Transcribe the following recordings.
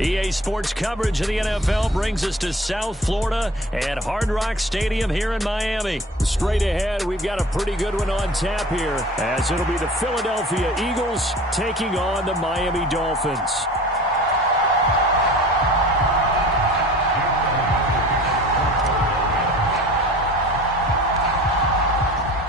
EA Sports coverage of the NFL brings us to South Florida at Hard Rock Stadium here in Miami. Straight ahead, we've got a pretty good one on tap here, as it'll be the Philadelphia Eagles taking on the Miami Dolphins.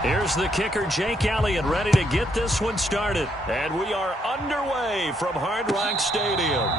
Here's the kicker, Jake Elliott, ready to get this one started. And we are underway from Hard Rock Stadium.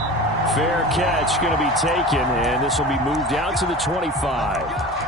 Fair catch going to be taken, and this will be moved out to the 25.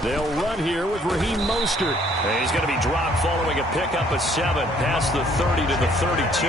They'll run here with Raheem Mostert. And he's going to be dropped following a pickup of 7 past the 30 to the 32.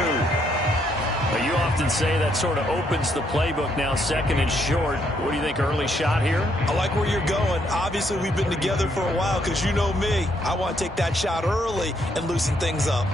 But you often say that sort of opens the playbook now, second and short. What do you think, early shot here? I like where you're going. Obviously, we've been together for a while because you know me. I want to take that shot early and loosen things up.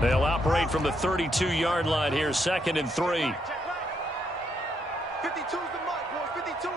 They'll operate from the 32-yard line here, second and 3. 52's the mark, boys, 52.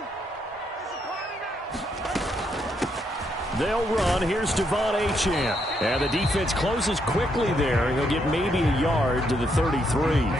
They'll run. Here's Devon Achane. And the defense closes quickly there. He'll get maybe a yard to the 33.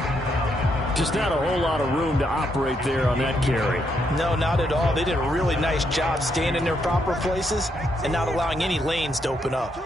Just not a whole lot of room to operate there on that carry. No, not at all. They did a really nice job staying in their proper places and not allowing any lanes to open up.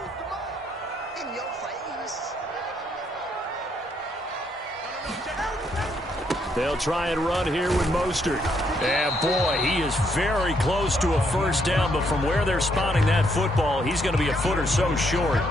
They'll try and run here with Mostert. And boy, he is very close to a first down, but from where they're spotting that football, he's going to be a foot or so short.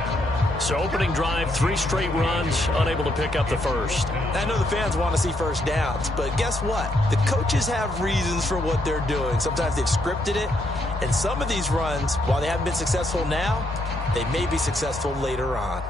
So opening drive, 3 straight runs, unable to pick up the first. I know the fans want to see first downs, but guess what? The coaches have reasons for what they're doing. Sometimes they've scripted it, and some of these runs, while they haven't been successful now, they may be successful later on.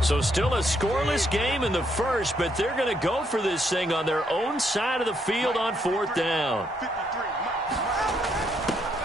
So still a scoreless game in the first, but they're going to go for this thing on their own side of the field on 4th down.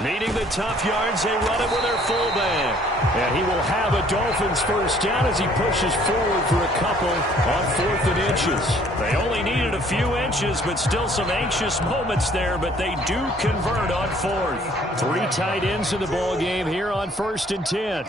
Needing the tough yards, they run it with their fullback. And he will have a Dolphins first down as he pushes forward for a couple on 4th and inches. They only needed a few inches, but still some anxious moments there, but they do convert on 4th. 3 tight ends in the ball game here on 1st and 10.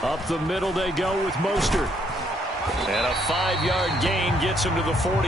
Up the middle they go with Mostert. And a 5-yard gain gets him to the 42.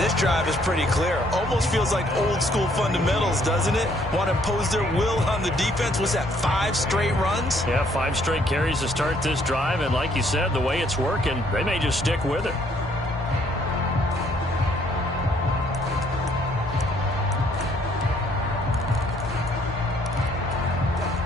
This drive is pretty clear. Almost feels like old school fundamentals, doesn't it? Want to impose their will on the defense. Was that 5 straight runs? Yeah, 5 straight carries to start this drive. And like you said, the way it's working, they may just stick with it.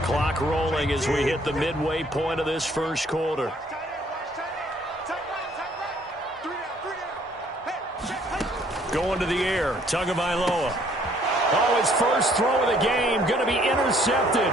Clock rolling as we hit the midway point of this first quarter. Going to the air, Tagovailoa. Oh, his first throw of the game, going to be intercepted.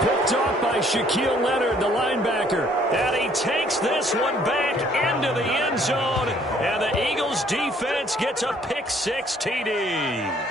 Picked off by Shaquille Leonard, the linebacker. And he takes this one back into the end zone. And the Eagles defense gets a pick-6 TD.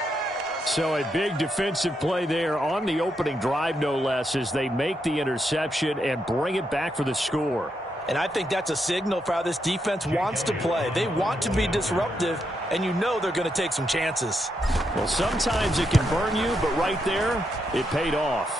So a big defensive play there on the opening drive, no less, as they make the interception and bring it back for the score. And I think that's a signal for how this defense wants to play. They want to be disruptive, and you know they're going to take some chances. Well, sometimes it can burn you, but right there, it paid off.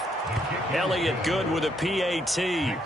Elliott good with a PAT,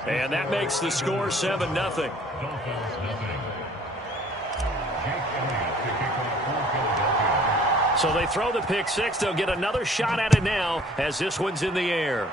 and that makes the score 7-0. So they throw the pick-6. They'll get another shot at it now as this one's in the air.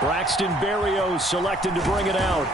Braxton Berrios selected to bring it out.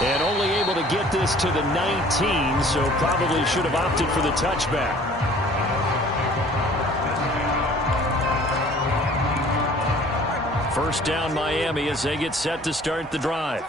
And only able to get this to the 19, so probably should have opted for the touchback. First down Miami as they get set to start the drive.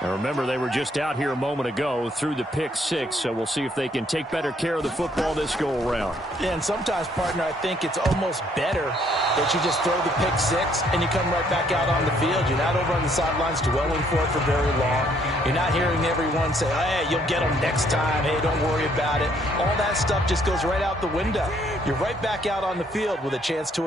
And remember, they were just out here a moment ago through the pick six, so we'll see if they can take better care of the football this go-around. Yeah, and sometimes, partner, I think it's almost better that you just throw the pick six and you come right back out on the field. You're not over on the sidelines dwelling for it for very long. You're not hearing everyone say, hey, you'll get them next time. Hey, don't worry about it. All that stuff just goes right out the window. You're right back out on the field with a chance to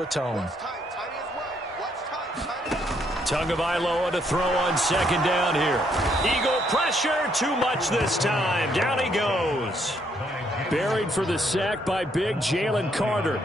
atone. Tagovailoa to throw on second down here. Eagle pressure, too much this time. Down he goes. Buried for the sack by big Jalen Carter.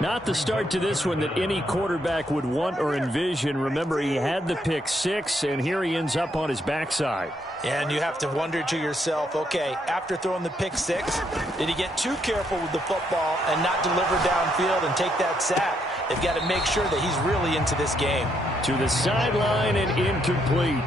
Not the start to this one that any quarterback would want or envision. Remember, he had the pick six, and here he ends up on his backside. And you have to wonder to yourself, okay, after throwing the pick six, did he get too careful with the football and not deliver downfield and take that sack? They've got to make sure that he's really into this game. To the sideline and incomplete.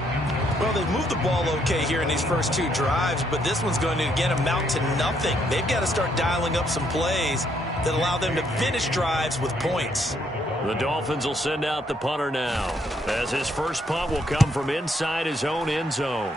Well, they've moved the ball okay here in these first two drives, but this one's going to, again, amount to nothing. They've got to start dialing up some plays that allow them to finish drives with points. The Dolphins will send out the punter now, as his first punt will come from inside his own end zone.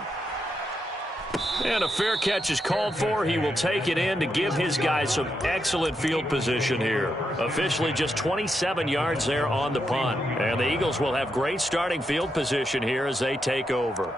And a fair catch is called for. He will take it in to give his guys some excellent field position here. Officially just 27 yards there on the punt. And the Eagles will have great starting field position here as they take over.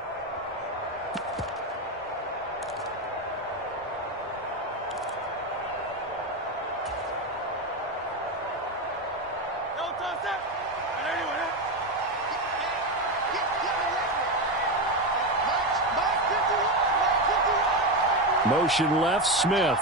Motion left, Smith.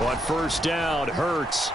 On first down, Hurts.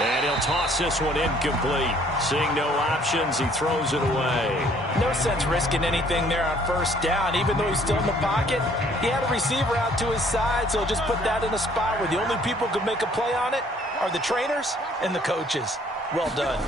And he'll toss this one incomplete. Seeing no options, he throws it away. No sense risking anything there on first down. Even though he's still in the pocket, he had a receiver out to his side, so just put that in a spot where the only people who can make a play on it are the trainers and the coaches. Well done.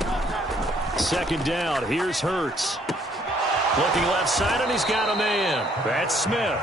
Second down, here's Hurts. Looking left side, and he's got a man. That's Smith.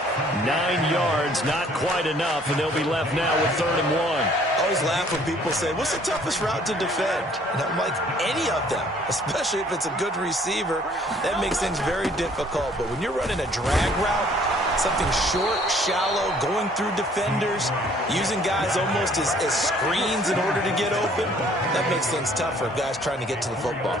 9 yards, not quite enough, and they'll be left now with 3rd and 1. I always laugh when people say, what's the toughest route to defend? And I'm like, any of them, especially if it's a good receiver. That makes things very difficult. But when you're running a drag route, something short, shallow, going through defenders, using guys almost as screens in order to get open, that makes things tough for guys trying to get to the football.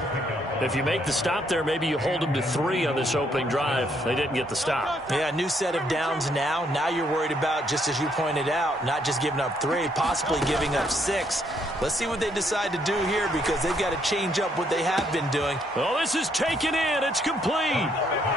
If you make the stop there, maybe you hold them to 3 on this opening drive. They didn't get the stop. Yeah, new set of downs now. Now you're worried about, just as you pointed out, not just giving up 3, possibly giving up 6. Let's see what they decide to do here, because they've got to change up what they have been doing. Oh, this is taken in. It's complete.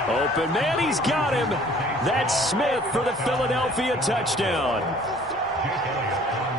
Open man, he's got him. That's Smith for the Philadelphia touchdown.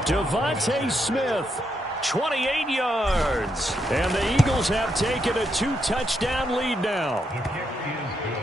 Devontae Smith. 28 yards. And the Eagles have taken a 2-touchdown lead now.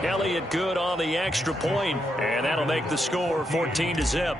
Elliott good on the extra point, and that'll make the score 14-0.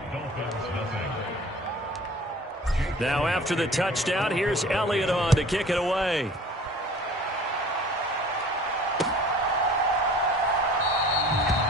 Now after the touchdown, here's Elliott on to kick it away.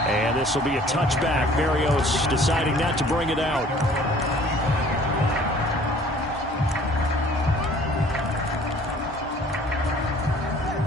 And this will be a touchback. Berrios deciding not to bring it out.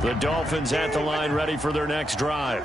The Dolphins at the line ready for their next drive.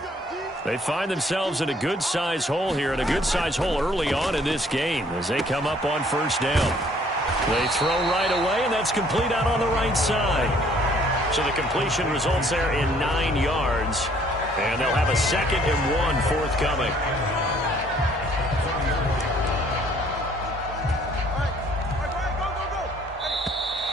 They find themselves in a good-sized hole here, and a good-sized hole early on in this game as they come up on first down. They throw right away, and that's complete out on the right side. So the completion results there in 9 yards, and they'll have a 2nd and 1 forthcoming.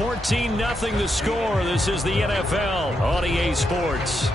14-0 the score. This is the NFL on EA Sports.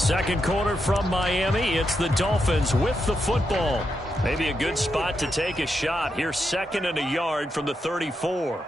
Second quarter from Miami. It's the Dolphins with the football. Maybe a good spot to take a shot. Here's 2nd and a yard from the 34.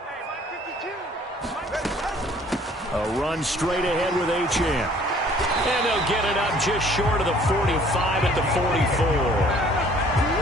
A run straight ahead with Achane. And they'll get it up just short of the 45 at the 44.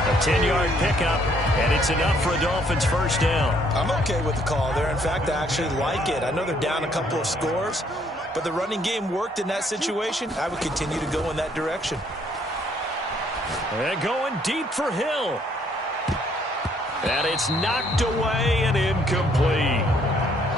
A 10-yard pickup, and it's enough for a Dolphins first down. I'm okay with the call there. In fact, I actually like it. I know they're down a couple of scores, but the running game worked in that situation. I would continue to go in that direction. And going deep for Hill. And it's knocked away and incomplete.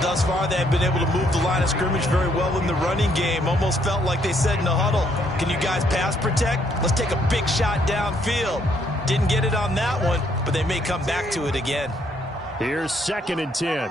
Thus far, they have been able to move the line of scrimmage very well in the running game. Almost felt like they said in the huddle, can you guys pass protect? Let's take a big shot downfield. Didn't get it on that one, but they may come back to it again. Here's 2nd and 10.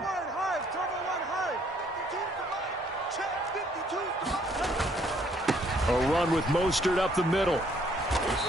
A run with Mostert up the middle.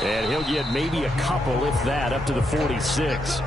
And he'll get maybe a couple, if that, up to the 46.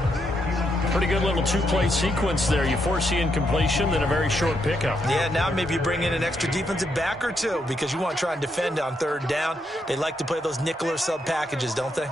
Pretty good little two-play sequence there. You force the incompletion, then a very short pickup. Yeah, now maybe you bring in an extra defensive back or two because you want to try and defend on 3rd down. They like to play those nickel or sub packages, don't they?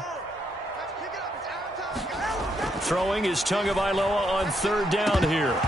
Throwing is Tagovailoa on 3rd down here.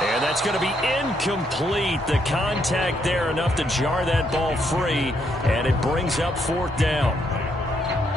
And that's going to be incomplete. The contact there enough to jar that ball free, and it brings up 4th down.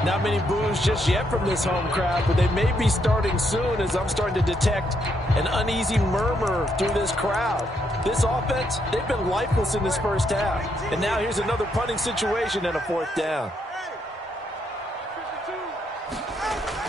Not many boos just yet from this home crowd, but they may be starting soon as I'm starting to detect an uneasy murmur through this crowd. This offense, they've been lifeless in this first half. And now here's another punting situation and a 4th down.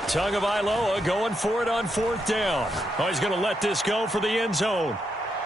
Tagovailoa going for it on 4th down. Oh, he's going to let this go for the end zone.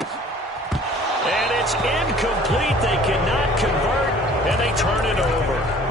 And it's incomplete. They cannot convert, and they turn it over.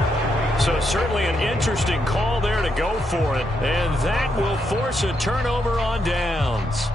So certainly an interesting call there to go for it. And that will force a turnover on downs.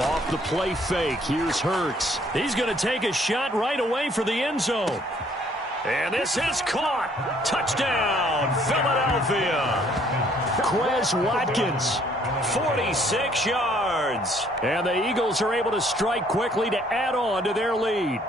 Off the play fake, here's Hurts. He's going to take a shot right away for the end zone. And this is caught. Touchdown, Philadelphia. Quez Watkins, 46 yards. And the Eagles are able to strike quickly to add on to their lead.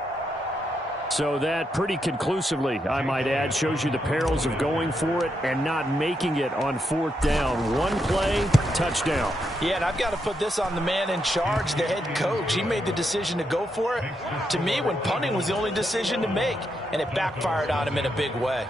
So that pretty conclusively, I might add, shows you the perils of going for it and not making it on 4th down. One play, touchdown. Yeah, and I've got to put this on the man in charge, the head coach. He made the decision to go for it. To me, when punting was the only decision to make, and it backfired on him in a big way.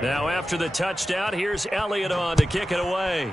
Now after the touchdown, here's Elliott on to kick it away.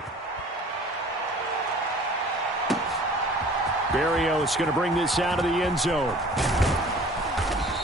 Berrios going to bring this out of the end zone.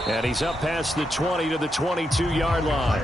And he's up past the 20 to the 22-yard line.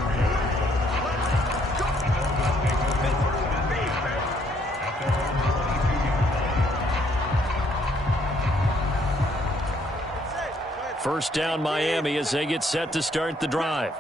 First down Miami as they get set to start the drive.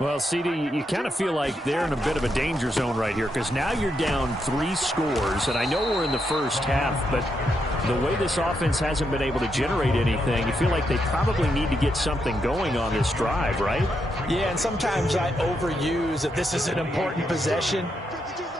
Well, CD, you kind of feel like they're in a bit of a danger zone right here because now you're down 3 scores, and I know we're in the first half, but the way this offense hasn't been able to generate anything, you feel like they probably need to get something going on this drive, right? Yeah, and sometimes I overuse that this is an important possession,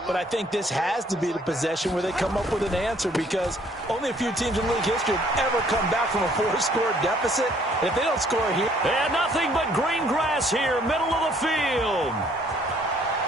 but I think this has to be the possession where they come up with an answer because only a few teams in league history have ever come back from a 4-score deficit. And if they don't score here... And nothing but green grass here, middle of the field.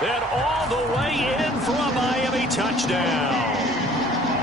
And all the way in for a Miami touchdown.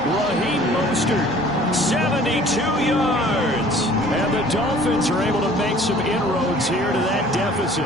Raheem Mostert, 72 yards. And the Dolphins are able to make some inroads here to that deficit.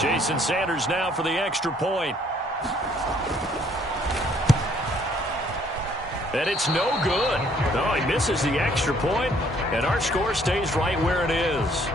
Jason Sanders now for the extra point. And it's no good. No, he misses the extra point, and our score stays right where it is.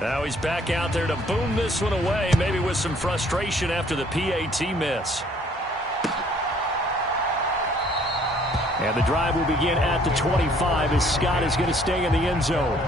Now he's back out there to boom this one away, maybe with some frustration after the PAT miss. And the drive will begin at the 25 as Scott is going to stay in the end zone.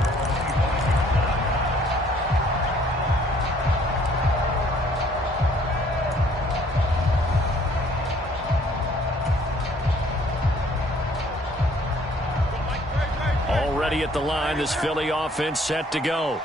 Already at the line, this Philly offense set to go.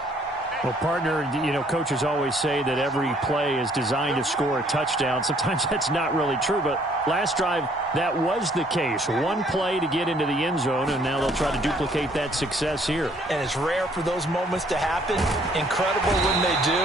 Well, partner, you know, coaches always say that every play is designed to score a touchdown. Sometimes that's not really true, but last drive, that was the case. One play to get into the end zone, and now they'll try to duplicate that success here. And it's rare for those moments to happen. Incredible when they do.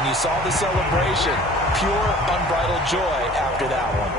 And you saw the celebration. Pure, unbridled joy after that one.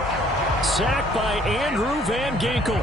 Sacked by Andrew Van Ginkel.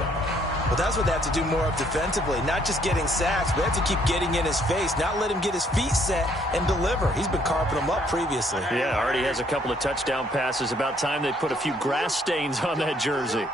But that's what they have to do more of defensively. Not just getting sacks, but they have to keep getting in his face, not let him get his feet set and deliver. He's been carving them up previously. Yeah, already has a couple of touchdown passes. About time they put a few grass stains on that jersey.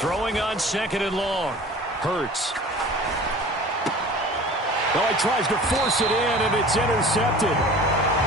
Throwing on 2nd and long. Hurts. Oh, he tries to force it in, and it's intercepted.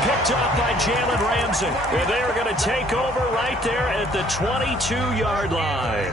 Picked up by Jalen Ramsey. And they're going to take over right there at the 22-yard line.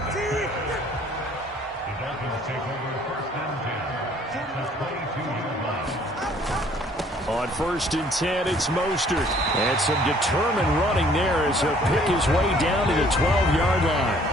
On 1st and 10, it's Mostert. And some determined running there as he'll pick his way down to the 12-yard line.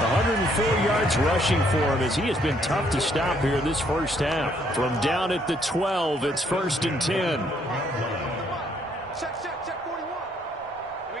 104 yards rushing for him as he has been tough to stop here this first half. From down at the 12, it's 1st and 10. Check 41. Here we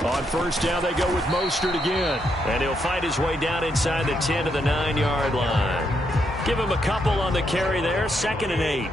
go. On 1st down, they go with Mostert again. And he'll fight his way down inside the 10 to the 9-yard line. Give him a couple on the carry there. 2nd and 8.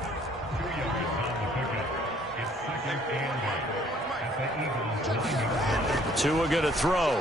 Tua going to throw.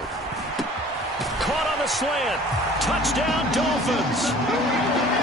Caught on the slant. Touchdown, Dolphins.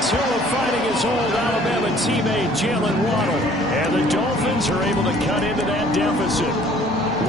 Tua fighting his old Alabama teammate, Jalen Waddle. And the Dolphins are able to cut into that deficit.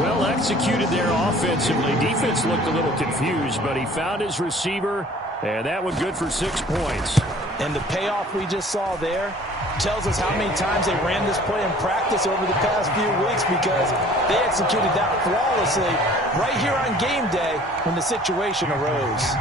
Well executed there offensively. Defense looked a little confused, but he found his receiver, and that one good for 6 points. And the payoff we just saw there tells us how many times they ran this play in practice over the past few weeks, because they executed that flawlessly right here on game day when the situation arose.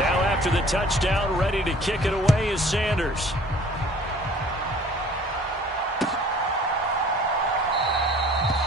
Now after the touchdown, ready to kick it away is Sanders.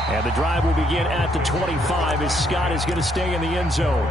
And the drive will begin at the 25 as Scott is going to stay in the end zone.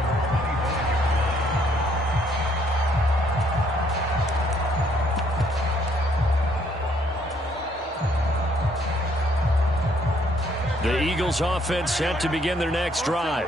The Eagles offense set to begin their next drive.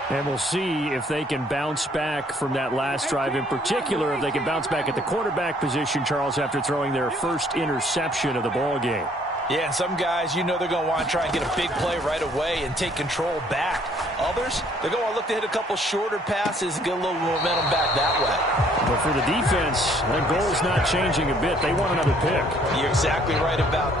And we'll see if they can bounce back from that last drive, in particular if they can bounce back at the quarterback position, Charles, after throwing their first interception of the ball game. Yeah, and some guys, you know they're going to want to try and get a big play right away and take control back. Others, they're going to want to look to hit a couple shorter passes, get a little momentum back that way. But for the defense, their goal's not changing a bit. They want another pick. You're exactly right about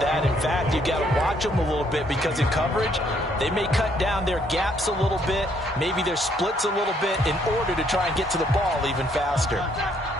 that. In fact, you've got to watch them a little bit, because in coverage, they may cut down their gaps a little bit, maybe their splits a little bit, in order to try and get to the ball even faster.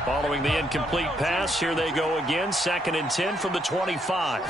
Following the incomplete pass, here they go again. 2nd and 10 from the 25.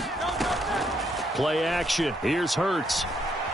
Play action. Here's Hurts.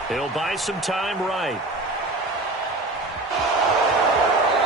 He'll buy some time right.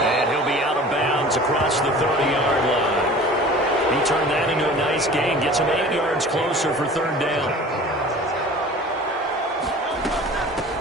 And he'll be out of bounds across the 30-yard line. He turned that into a nice gain. Gets him 8 yards closer for 3rd down.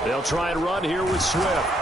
They'll try and run here with Swift.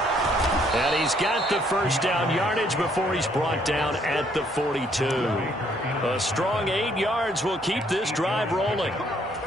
And he's got the first down yardage before he's brought down at the 42. A strong 8 yards will keep this drive rolling.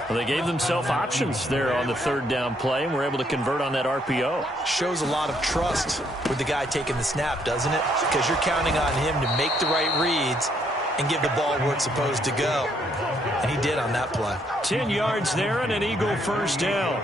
Well, they gave themselves options there on the 3rd down play, and were able to convert on that RPO. Shows a lot of trust with the guy taking the snap, doesn't it? Because you're counting on him to make the right reads and give the ball where it's supposed to go. And he did on that play. 10 yards there and an Eagle first down.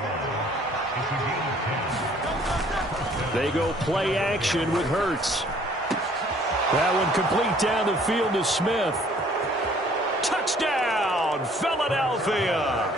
They go play action with Hurts. That one complete down the field to Smith. Touchdown, Philadelphia.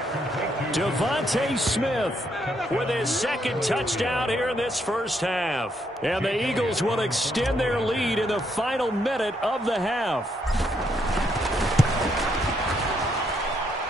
Devontae Smith with his 2nd touchdown here in this first half. And the Eagles will extend their lead in the final minute of the half.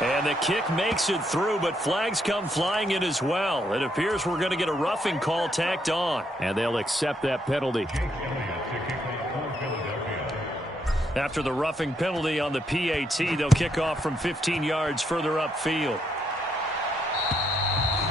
And the kick makes it through, but flags come flying in as well. It appears we're going to get a roughing call tacked on, and they'll accept that penalty. After the roughing penalty on the PAT, they'll kick off from 15 yards further upfield.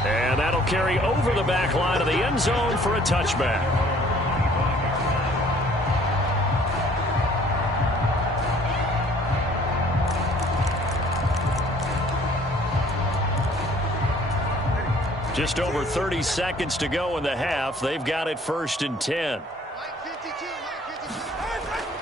And that'll carry over the back line of the end zone for a touchback. Just over 30 seconds to go in the half. They've got it 1st and 10.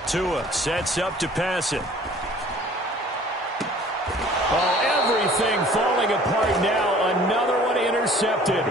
Tua sets up to pass it. Oh, everything falling apart now. Another one intercepted.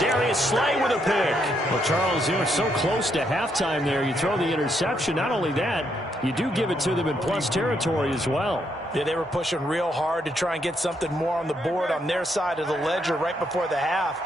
Darius Slay with a pick. Well, Charles, you were so close to halftime there. You throw the interception. Not only that, you do give it to them in plus territory as well. Yeah, they were pushing real hard to try and get something more on the board on their side of the ledger right before the half.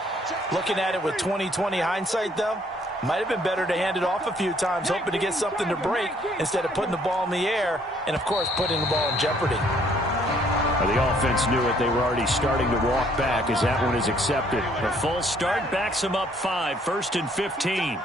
Looking at it with 20/20 hindsight, though, might have been better to hand it off a few times, hoping to get something to break instead of putting the ball in the air and, of course, putting the ball in jeopardy. The offense knew it. They were already starting to walk back as that one is accepted. The full start backs him up 5, 1st and 15.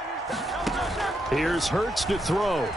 Here's Hurts to throw.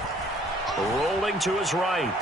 Rolling to his right.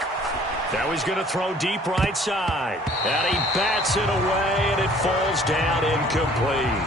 Now he's going to throw deep right side. And he bats it away, and it falls down incomplete.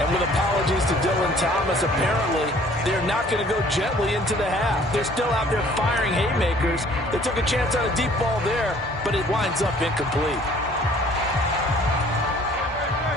And with apologies to Dylan Thomas, apparently they're not going to go gently into the half. They're still out there firing haymakers. They took a chance on a deep ball there, but it winds up incomplete.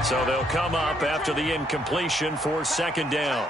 So they'll come up after the incompletion for 2nd down.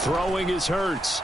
Throwing is Hurts.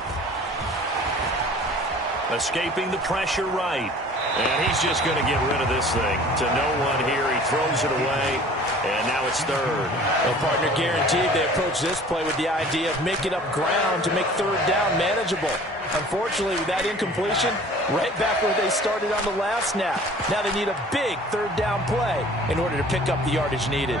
Escaping the pressure right. And he's just going to get rid of this thing. To no one here. He throws it away. And now it's 3rd. Well, partner, guaranteed they approach this play with the idea of making up ground to make 3rd down manageable. Unfortunately, with that incompletion, right back where they started on the last snap. Now they need a big 3rd down play in order to pick up the yardage needed.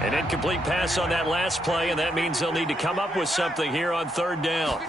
An incomplete pass on that last play, and that means they'll need to come up with something here on 3rd down.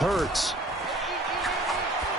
Hurts.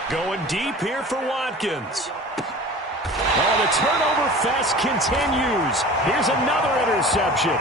Going deep here for Watkins. Oh, the turnover fest continues. Here's another interception.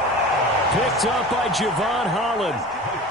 Picked up by Javon Holland.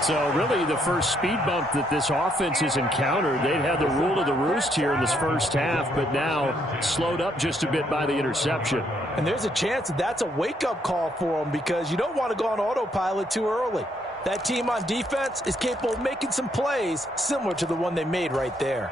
So really the first speed bump that this offense has encountered. They'd had the rule of the roost here in this first half, but now slowed up just a bit by the interception. And there's a chance that that's a wake-up call for them because you don't want to go on autopilot too early. That team on defense is capable of making some plays similar to the one they made right there.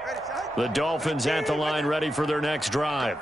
The Dolphins at the line ready for their next drive.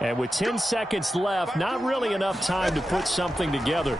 And with 10 seconds left, not really enough time to put something together.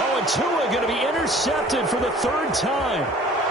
Oh, and Tua going to be intercepted for the 3rd time.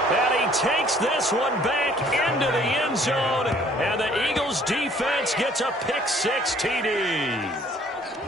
And he takes this one back into the end zone. And the Eagles defense gets a pick-6 TD.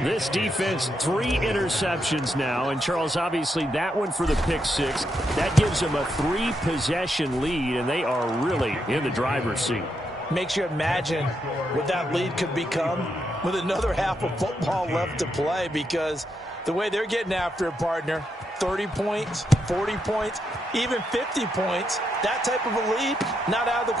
This defense, 3 interceptions now. And, Charles, obviously that one for the pick-6. That gives them a 3-possession lead, and they are really in the driver's seat. Makes you imagine what that lead could become with another half of football left to play because the way they're getting after it, partner, 30 points, 40 points, even 50 points, that type of a lead, not out of the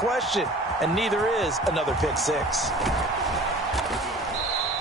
question. And neither is another pick-6.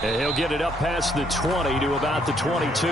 And he'll get it up past the 20 to about the 22.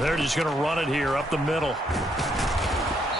They're just going to run it here up the middle.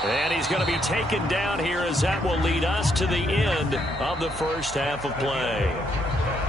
And he's going to be taken down here as that will lead us to the end of the first half of play.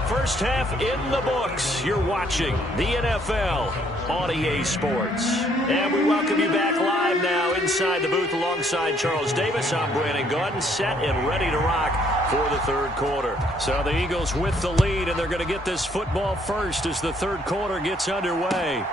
First half in the books. You're watching the NFL on EA Sports. And we welcome you back live now inside the booth alongside Charles Davis. I'm Brandon Gaudin, set and ready to rock for the 3rd quarter. So the Eagles with the lead, and they're going to get this football first as the 3rd quarter gets underway.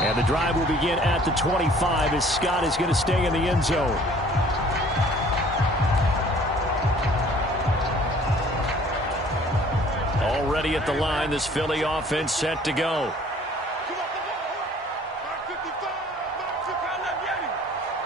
And the drive will begin at the 25 as Scott is going to stay in the end zone. Already at the line, this Philly offense set to go.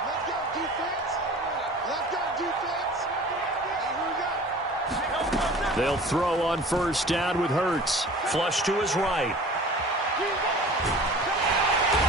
Let's go defense. Let's go defense. And here we go. They'll throw on first down with Hurts. Flush to his right.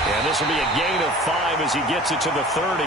And this will be a gain of 5 as he gets it to the 30.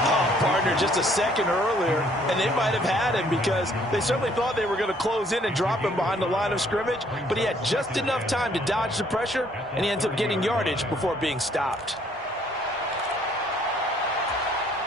Oh, partner, just a second earlier, and they might have had him because they certainly thought they were going to close in and drop him behind the line of scrimmage, but he had just enough time to dodge the pressure, and he ends up getting yardage before being stopped.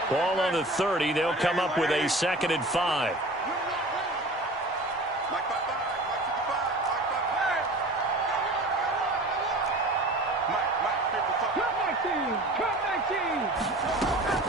Ball on the 30. They'll come up with a 2nd and 5.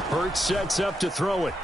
Hurts sets up to throw it.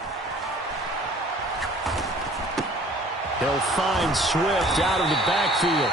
They'll find Swift out of the backfield.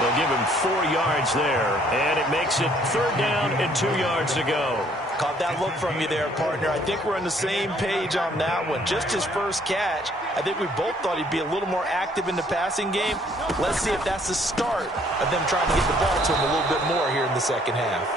They'll give him 4 yards there, and it makes it 3rd down and 2 yards to go. Caught that look from you there, partner. I think we're on the same page on that one. Just his first catch. I think we both thought he'd be a little more active in the passing game. Let's see if that's the start of them trying to get the ball to him a little bit more here in the second half.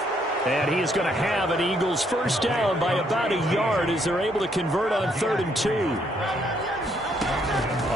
And he is going to have an Eagles first down by about a yard as they're able to convert on 3rd and 2.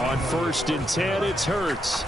On 1st and 10, it's Hurts.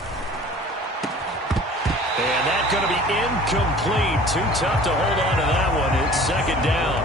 And that's going to be incomplete. Too tough to hold on to that one. It's 2nd down.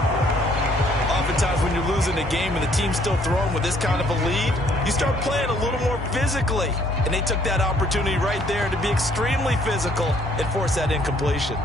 Oftentimes when you're losing a game and the team's still throwing with this kind of a lead, you start playing a little more physically. And they took that opportunity right there to be extremely physical and force that incompletion.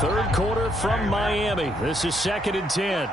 3rd quarter from Miami. This is 2nd and 10.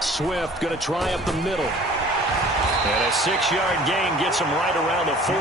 Swift going to try up the middle. And a 6-yard gain gets him right around the 43.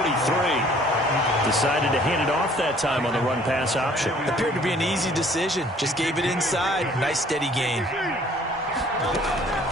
Decided to hand it off that time on the run-pass option. Appeared to be an easy decision. Just gave it inside. Nice steady gain.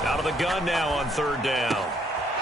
Out of the gun now on 3rd down.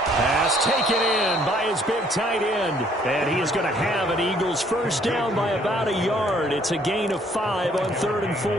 Pass taken in by his big tight end. And he is going to have an Eagles first down by about a yard. It's a gain of 5 on 3rd and 4.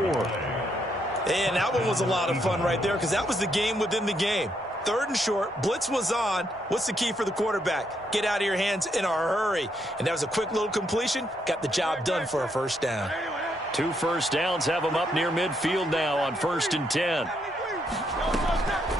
And that one was a lot of fun right there because that was the game within the game. 3rd and short, blitz was on. What's the key for the quarterback? Get out of your hands in a hurry. And that was a quick little completion. Got the job done for a first down. 2 first downs have them up near midfield now on 1st and 10.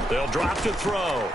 They'll drop to throw.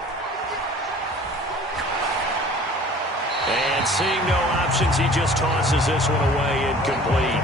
And seeing no options, he just tosses this one away incomplete.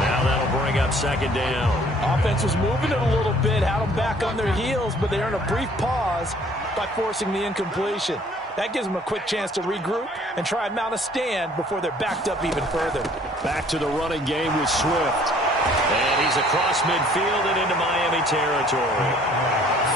Now that'll bring up 2nd down. Offense was moving it a little bit, had them back on their heels, but they earned a brief pause by forcing the incompletion. That gives them a quick chance to regroup and try and mount a stand before they're backed up even further. Back to the running game with Swift. And he's across midfield and into Miami territory.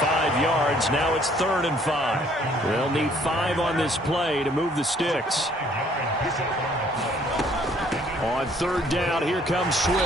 5 yards. Now it's 3rd and 5. They'll need 5 on this play to move the sticks. On 3rd down, here comes Swift.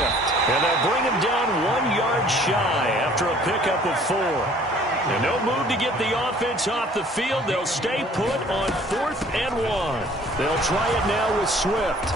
And they'll bring him down 1 yard shy after a pickup of 4. And no move to get the offense off the field. They'll stay put on 4th and 1. They'll try it now with Swift.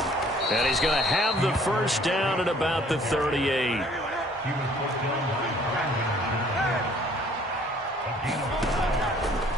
And he's going to have the first down at about the 38.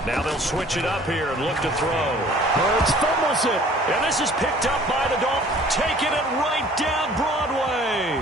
Now they'll switch it up here and look to throw. Hurts fumbles it. And this is picked up by the Dolphins. Taking it right down Broadway.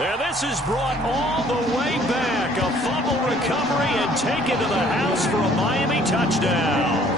And this is brought all the way back. A fumble recovery and taken to the house for a Miami touchdown.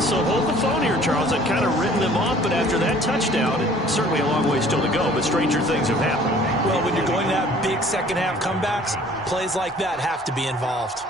So hold the phone here, Charles. I've kind of written them off, but after that touchdown, it's certainly a long way still to go, but stranger things have happened. Well, when you're going to have big second-half comebacks, plays like that have to be involved.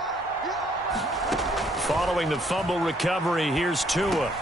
Following the fumble recovery, here's Tua.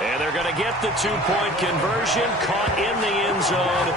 And they're going to get the 2-point conversion, caught in the end zone,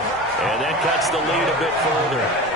and that cuts the lead a bit further.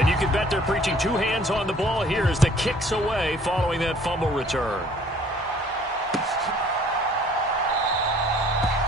And you can bet they're preaching 2 hands on the ball here as the kick's away following that fumble return.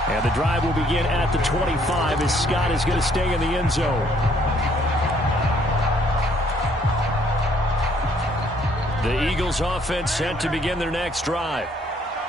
And the drive will begin at the 25 as Scott is going to stay in the end zone. The Eagles offense set to begin their next drive.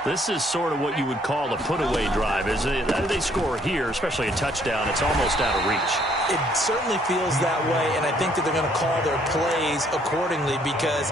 This is sort of what you would call a put-away drive. As they score here, especially a touchdown, it's almost out of reach. It certainly feels that way, and I think that they're going to call their plays accordingly, because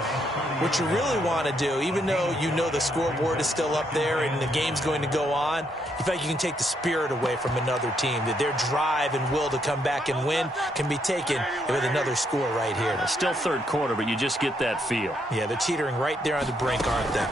what you really want to do, even though you know the scoreboard is still up there and the game's going to go on, you feel like you can take the spirit away from another team, that their drive and will to come back and win can be taken with another score right here. It's still third quarter, but you just get that feel. Yeah, they're teetering right there on the brink, aren't they?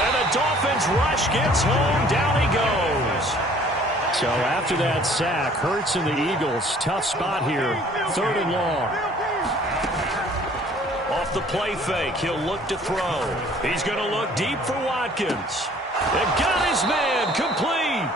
And the Dolphins rush gets home. Down he goes. So after that sack, Hurts and the Eagles, tough spot here. 3rd and long. Off the play fake, he'll look to throw. He's going to look deep for Watkins. And got his man, complete.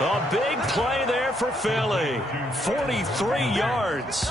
A big play there for Philly. 43 yards.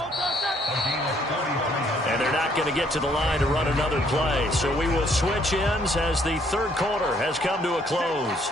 And they're not going to get to the line to run another play. So we will switch ends as the third quarter has come to a close.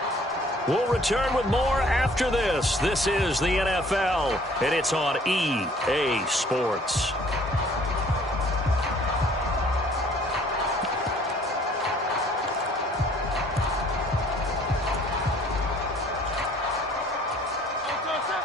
We'll return with more after this. This is the NFL, and it's on EA Sports.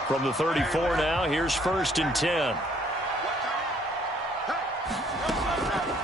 From the 34 now, here's 1st and 10.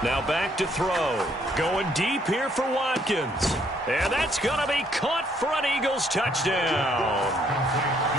Now back to throw. Going deep here for Watkins. And that's going to be caught for an Eagles touchdown.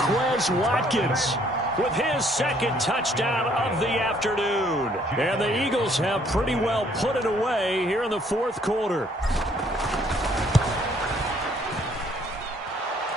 Quez Watkins with his 2nd touchdown of the afternoon. And the Eagles have pretty well put it away here in the 4th quarter.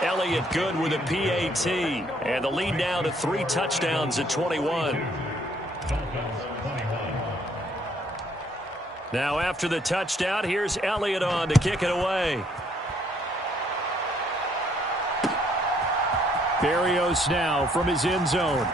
Elliott good with a PAT. And the lead now to 3 touchdowns at 21. Now after the touchdown, here's Elliott on to kick it away. Berrios now from his end zone.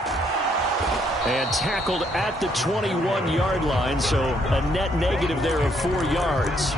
And tackled at the 21-yard line, so a net negative there of 4 yards.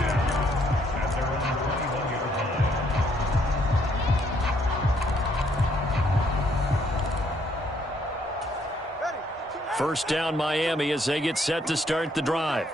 First down Miami as they get set to start the drive.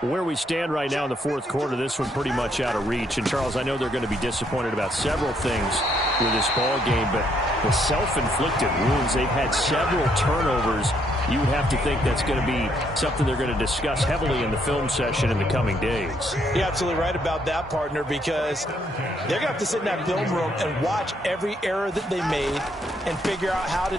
Where we stand right now in the 4th quarter, this one pretty much out of reach. And, Charles, I know they're going to be disappointed about several things with this ball game, but the self-inflicted wounds, they've had several turnovers. You would have to think that's going to be something they're going to discuss heavily in the film session in the coming days. You're absolutely right about that, partner, because they're going to have to sit in that film room and watch every error that they made and figure out how to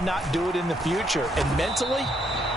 not do it in the future. And mentally,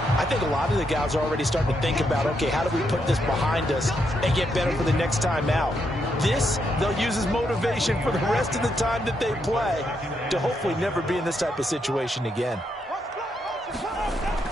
I think a lot of the guys are already starting to think about, okay, how do we put this behind us and get better for the next time out? This, they'll use as motivation for the rest of the time that they play to hopefully never be in this type of situation again.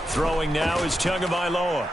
Throwing now is Tagovailoa.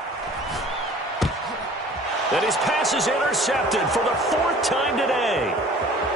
And his pass is intercepted for the 4th time today.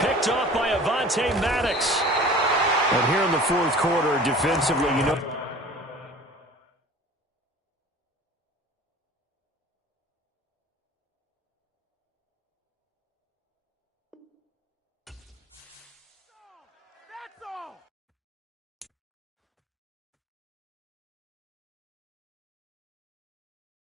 Picked off by Avonte Maddox. And here in the 4th quarter, defensively, you know.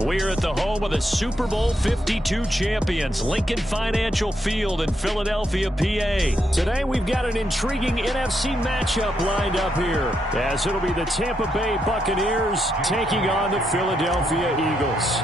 We're at the home of the Super Bowl 52 champions, Lincoln Financial Field in Philadelphia, PA. Today we've got an intriguing NFC matchup lined up here, as it'll be the Tampa Bay Buccaneers taking on the Philadelphia Eagles.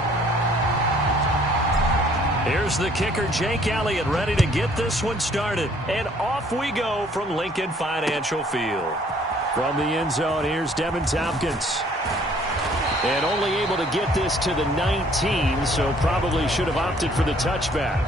Here's the kicker, Jake Elliott, ready to get this one started. And off we go from Lincoln Financial Field. From the end zone, here's Devin Tompkins. And only able to get this to the 19, so probably should have opted for the touchback.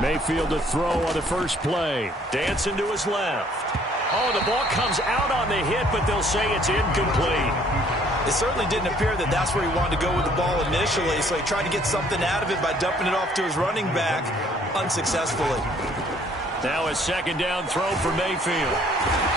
Mayfield to throw on the first play. Dancing to his left. Oh, the ball comes out on the hit, but they'll say it's incomplete. It certainly didn't appear that that's where he wanted to go with the ball initially, so he tried to get something out of it by dumping it off to his running back unsuccessfully. Now a second down throw for Mayfield.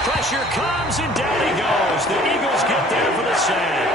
Pressure comes, and down he goes. The Eagles get there for the sack.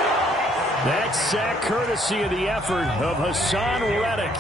That sack courtesy of the effort of Hassan Reddick.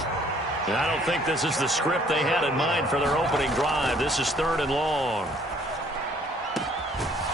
And I don't think this is the script they had in mind for their opening drive. This is 3rd and long.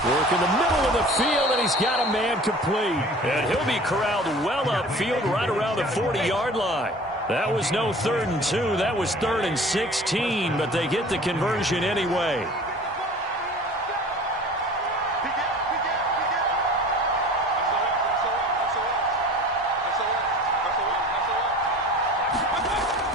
Work in the middle of the field, and he's got a man complete. And he'll be corralled well upfield right around the 40-yard line. That was no 3rd and 2. That was 3rd and 16, but they get the conversion anyway.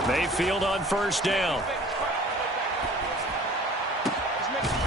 Mayfield on first down.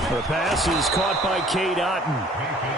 The pass is caught by Cade Otton.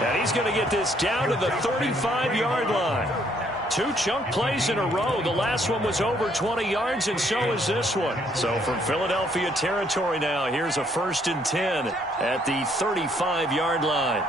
And he's going to get this down to the 35-yard line. 2 chunk plays in a row. The last one was over 20 yards, and so is this one. So from Philadelphia territory now, here's a 1st and 10 at the 35-yard line.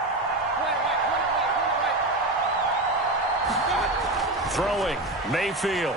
Throwing, Mayfield.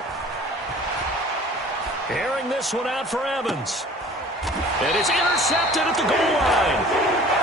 Airing this one out for Evans. And it's intercepted at the goal line.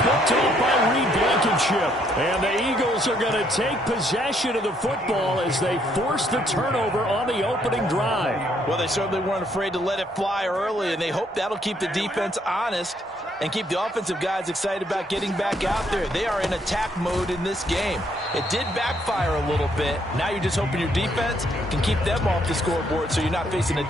Picked off by Reed Blankenship. And the Eagles are going to take possession of the football as they force the turnover on the opening drive. Well, they certainly weren't afraid to let it fly early, and they hope that'll keep the defense honest and keep the offensive guys excited about getting back out there. They are in attack mode in this game. It did backfire a little bit. Now you're just hoping your defense can keep them off the scoreboard so you're not facing a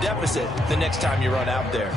deficit the next time you run out there.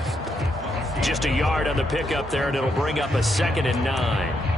Just a yard on the pickup there, and it'll bring up a 2nd and 9.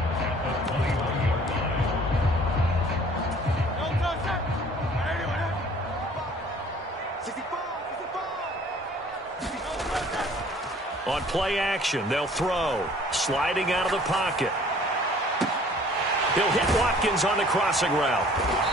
On play action, they'll throw. Sliding out of the pocket. He'll hit Watkins on the crossing route.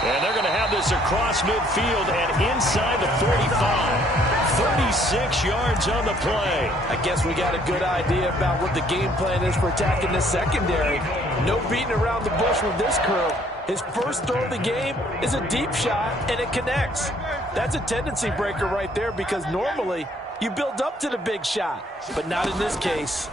And they're going to have this across midfield and inside the 45. 36 yards on the play. I guess we got a good idea about what the game plan is for attacking this secondary. No beating around the bush with this crew. His first throw of the game is a deep shot, and it connects. That's a tendency breaker right there because normally you build up to the big shot, but not in this case.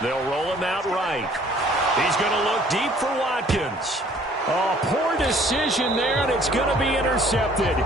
They'll roll him out right. He's going to look deep for Watkins. Oh, poor decision there, and it's going to be intercepted.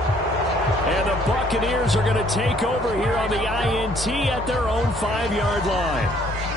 And the Buccaneers are going to take over here on the INT at their own 5-yard line.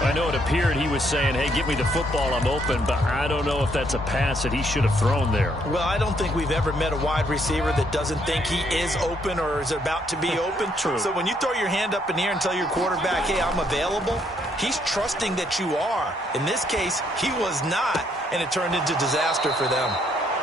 I know it appeared he was saying, hey, give me the football, I'm open, but I don't know if that's a pass that he should have thrown there. Well, I don't think we've ever met a wide receiver that doesn't think he is open or is about to be open. True. So when you throw your hand up in the air and tell your quarterback, hey, I'm available, he's trusting that you are. In this case, he was not, and it turned into disaster for them.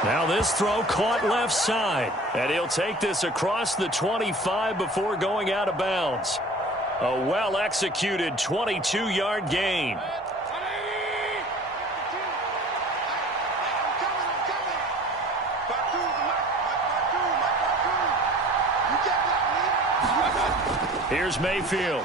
Now this throw caught left side. And he'll take this across the 25 before going out of bounds. A well-executed 22-yard gain. Here's Mayfield.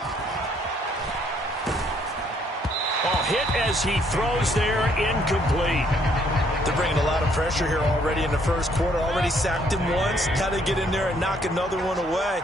Oh, hit as he throws there, incomplete. They're bringing a lot of pressure here already in the first quarter. Already sacked him once. Had to get in there and knock another one away.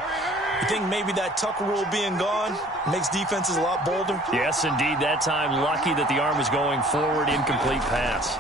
You think maybe that Tucker rule being gone makes defenses a lot bolder? Yes, indeed. That time, lucky that the arm was going forward. Incomplete pass.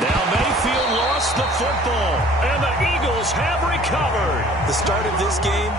Now Mayfield lost the football, and the Eagles have recovered. The start of this game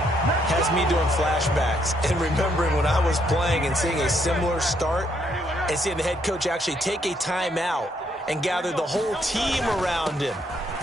has me doing flashbacks and remembering when I was playing and seeing a similar start and seeing the head coach actually take a timeout and gather the whole team around him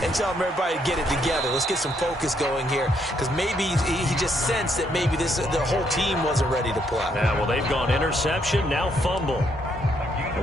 and tell everybody to get it together. Let's get some focus going here, because maybe he just sensed that maybe the whole team wasn't ready to play. Yeah, well, they've gone interception, now fumble.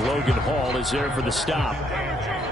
Logan Hall is there for the stop.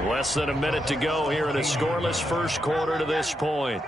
Less than a minute to go here in a scoreless first quarter to this point.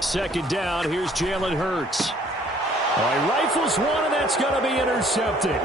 Second down, here's Jalen Hurts. All right, rifles one, and that's going to be intercepted.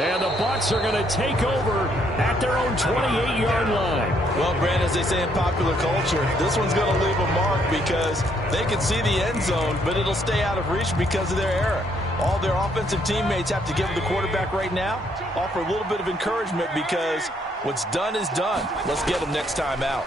And the Bucs are going to take over at their own 28-yard line. Well, Brandon, as they say in popular culture, this one's going to leave a mark because they can see the end zone, but it'll stay out of reach because of their error. All their offensive teammates have to give the quarterback right now, offer a little bit of encouragement because what's done is done. Let's get them next time out.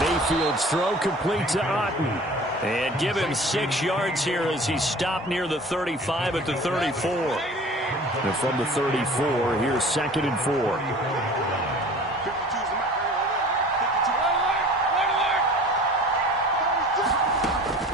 Mayfield's throw complete to Otten. And give him 6 yards here as he stopped near the 35 at the 34. And from the 34, here's 2nd and 4.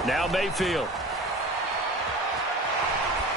Now Mayfield.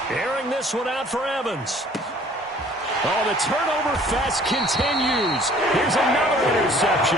Airing this one out for Evans. Oh, the turnover fest continues. Here's another interception.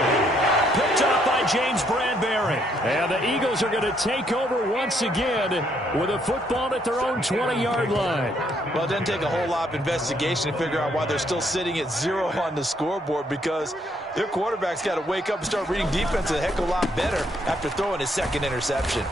Picked up by James Bradbury. And the Eagles are going to take over once again with a football at their own 20-yard line. Well, it doesn't take a whole lot of investigation to figure out why they're still sitting at 0 on the scoreboard, because their quarterback's got to wake up and start reading defense a heck of a lot better after throwing his 2nd interception.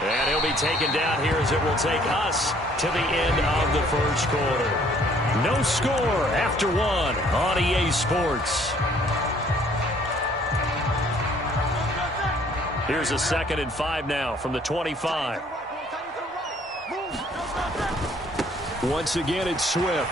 And he'll be taken down here as it will take us to the end of the first quarter. No score after 1 on EA Sports. Here's a 2nd and 5 now from the 25. Once again, it's Swift.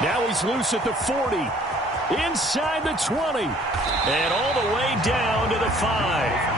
Now he's loose at the 40. Inside the 20. And all the way down to the 5.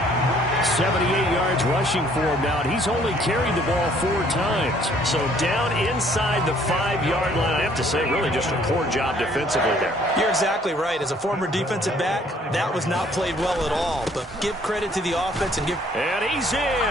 78 yards rushing for him now, and he's only carried the ball 4 times. So down inside the 5-yard line. I have to say, really just a poor job defensively there. You're exactly right. As a former defensive back, that was not played well at all. But give credit to the offense and give... And he's in.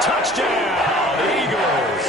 Touchdown, Eagles.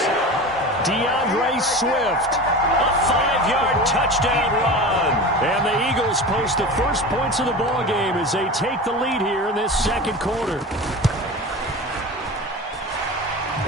DeAndre Swift. A 5-yard touchdown run. And the Eagles post the first points of the ball game as they take the lead here in this 2nd quarter.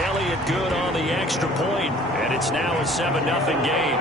Elliott good on the extra point, and it's now a 7-0 game.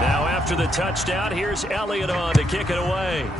Now after the touchdown, here's Elliott on to kick it away.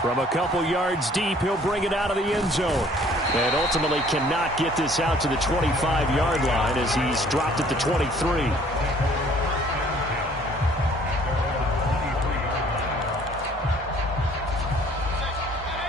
From a couple yards deep, he'll bring it out of the end zone. And ultimately cannot get this out to the 25-yard line as he's dropped at the 23.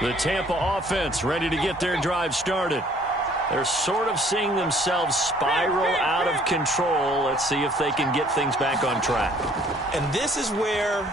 The Tampa offense ready to get their drive started. They're sort of seeing themselves spiral out of control. Let's see if they can get things back on track. And this is where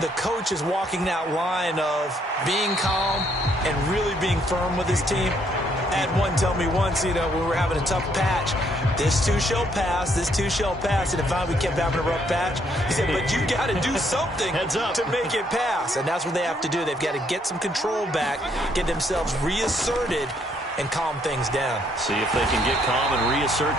the coach is walking that line of being calm and really being firm with his team. I had one tell me once, we were having a tough patch. This too shall pass, this too shall pass. And if finally we kept having a rough patch, he said, but you got to do something to make it pass. And that's what they have to do. They've got to get some control back, get themselves reasserted, and calm things down. See if they can get calm and reassert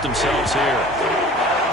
themselves here.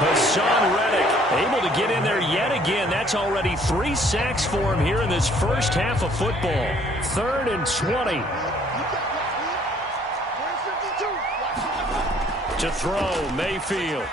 Hassan Reddick able to get in there yet again. That's already 3 sacks for him here in this first half of football. 3rd and 20. To throw, Mayfield.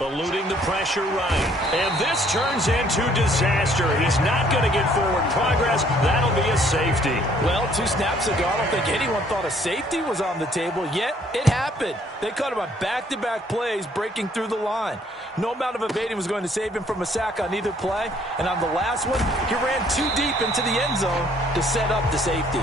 Eluding the pressure right. And this turns into disaster. He's not going to get forward progress. That'll be a safety. Well, 2 snaps ago, I don't think anyone thought a safety was on the table, yet it happened. They caught him on back-to-back plays breaking through the line. No amount of evading was going to save him from a sack on either play. And on the last one, he ran too deep into the end zone to set up the safety.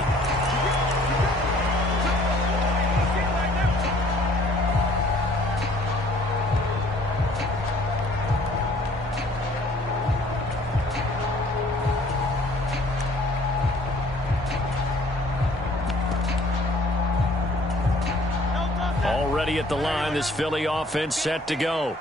Already at the line, this Philly offense set to go.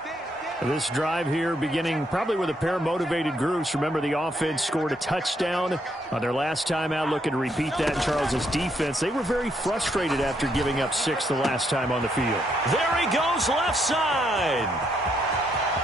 This drive here beginning probably with a pair of motivated groups. Remember, the offense scored a touchdown on their last time out, looking to repeat that in Charles's defense. They were very frustrated after giving up 6 the last time on the field. There he goes, left side.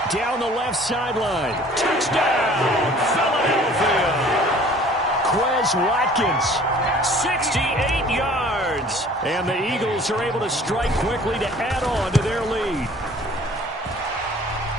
Down the left sideline. Touchdown, Philadelphia. Quez Watkins. 68 yards. And the Eagles are able to strike quickly to add on to their lead.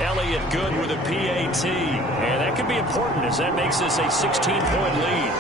Elliott good with a PAT. And that could be important as that makes this a 16-point lead.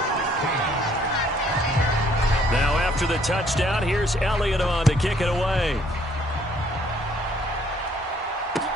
Now after the touchdown, here's Elliott on to kick it away.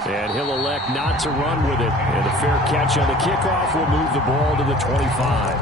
And he'll elect not to run with it. And a fair catch on the kickoff will move the ball to the 25.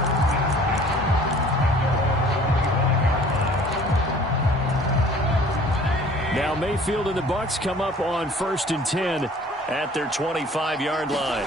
Now Mayfield and the Bucs come up on 1st and 10 at their 25-yard line.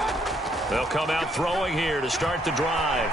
They'll come out throwing here to start the drive.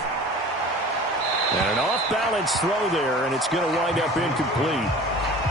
And an off-balance throw there, and it's going to wind up incomplete.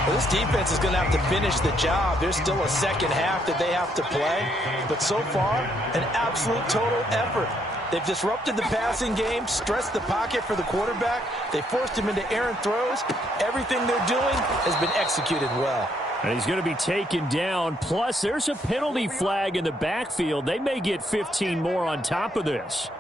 Well, this defense is going to have to finish the job. There's still a second half that they have to play. But so far, an absolute total effort. They've disrupted the passing game, stressed the pocket for the quarterback. They forced him into errant throws. Everything they're doing has been executed well. And he's going to be taken down. Plus, there's a penalty flag in the backfield. They may get 15 more on top of this.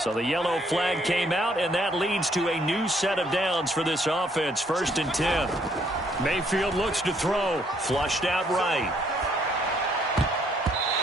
So the yellow flag came out, and that leads to a new set of downs for this offense. 1st and 10. Mayfield looks to throw. Flushed out right.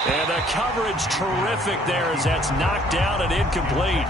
And the coverage terrific there as that's knocked down and incomplete.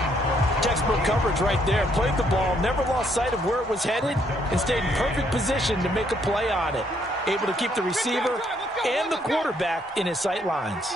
Textbook coverage right there. Played the ball, never lost sight of where it was headed, and stayed in perfect position to make a play on it. Able to keep the receiver and the quarterback in his sight lines.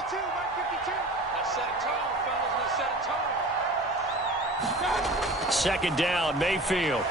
Second down, Mayfield.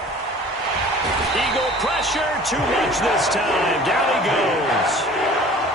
Eagle pressure, too much this time. Down he goes.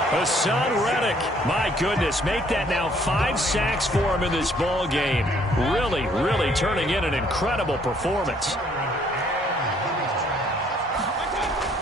Hassan Reddick, my goodness, make that now 5 sacks for him in this ball game. Really, really turning in an incredible performance.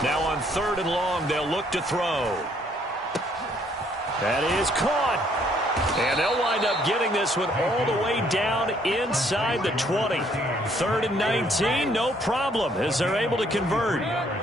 Now on 3rd and long, they'll look to throw. That is caught. And they'll wind up getting this one all the way down inside the 20. 3rd and 19, no problem, as they're able to convert.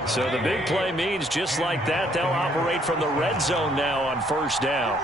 So the big play means just like that, they'll operate from the red zone now on 1st down.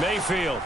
Mayfield.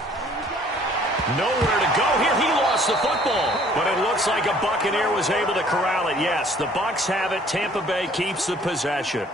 Nowhere to go here. He lost the football. But it looks like a Buccaneer was able to corral it. Yes, the Bucs have it. Tampa Bay keeps the possession.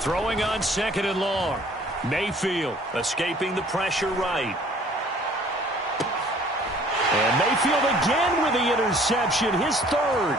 Throwing on 2nd and long. Mayfield escaping the pressure right. And Mayfield again with the interception, his 3rd.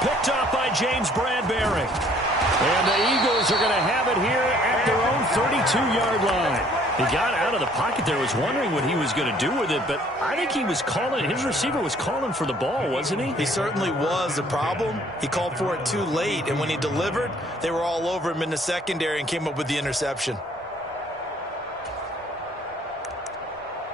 Picked off by James Bradbury. And the Eagles are going to have it here at their own 32-yard line. He got out of the pocket there, was wondering what he was going to do with it, but I think he was calling, his receiver was calling for the ball, wasn't he? He certainly was. The problem, he called for it too late, and when he delivered, they were all over him in the secondary and came up with the interception.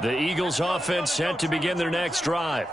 The Eagles offense set to begin their next drive.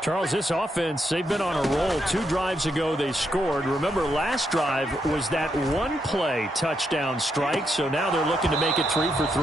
Charles, this offense, they've been on a roll. 2 drives ago, they scored. Remember, last drive was that one-play touchdown strike, so now they're looking to make it 3 for 3.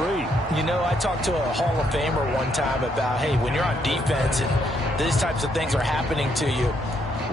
You know, I talked to a Hall of Famer one time about, hey, when you're on defense and these types of things are happening to you,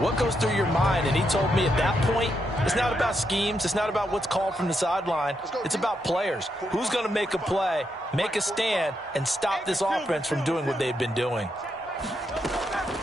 what goes through your mind? And he told me at that point, it's not about schemes. It's not about what's called from the sideline. It's about players. Who's going to make a play, make a stand, and stop this offense from doing what they've been doing?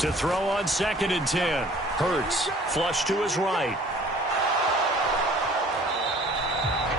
To throw on 2nd and 10. Hurts, flush to his right.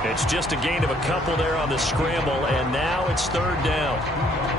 It's just a gain of a couple there on the scramble, and now it's 3rd down.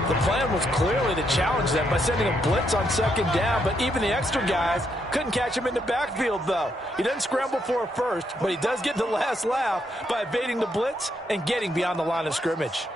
The plan was clearly to challenge them by sending a blitz on 2nd down, but even the extra guys couldn't catch him in the backfield, though. He doesn't scramble for a first, but he does get the last laugh by evading the blitz and getting beyond the line of scrimmage.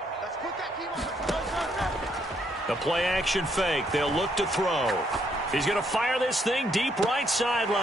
The play-action fake. They'll look to throw. He's going to fire this thing deep right sideline.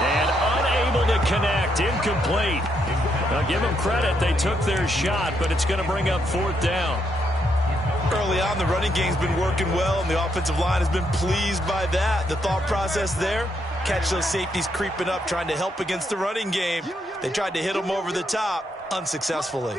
And unable to connect. Incomplete. Now, give them credit. They took their shot, but it's going to bring up 4th down. Early on, the running game's been working well, and the offensive line has been pleased by that. The thought process there, catch those safeties creeping up, trying to help against the running game. They tried to hit them over the top, unsuccessfully.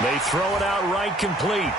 They throw it out right, complete.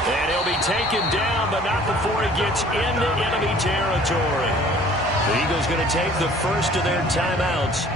And he'll be taken down, but not before he gets into enemy territory. The Eagles going to take the first of their timeouts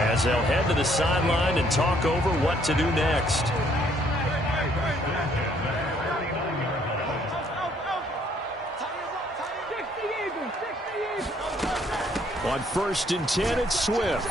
as they'll head to the sideline and talk over what to do next. On 1st and 10, it's Swift.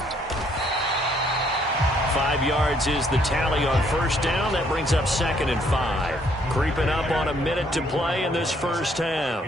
5 yards is the tally on first down. That brings up 2nd and 5. Creeping up on a minute to play in this first half.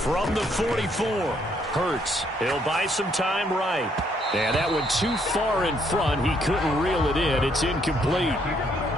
From the 44, Hurts. He'll buy some time right. Yeah, that went too far in front. He couldn't reel it in. It's incomplete.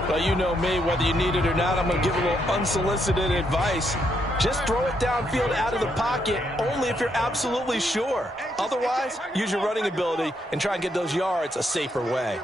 Well, you know me, whether you need it or not, I'm going to give a little unsolicited advice. Just throw it downfield out of the pocket only if you're absolutely sure. Otherwise, use your running ability and try and get those yards a safer way.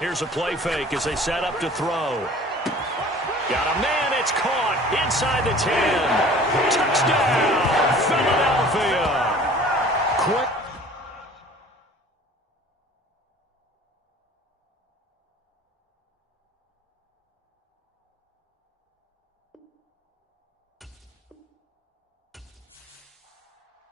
Here's a play fake as they set up to throw. Got a man, it's caught inside the 10. Touchdown, Philadelphia.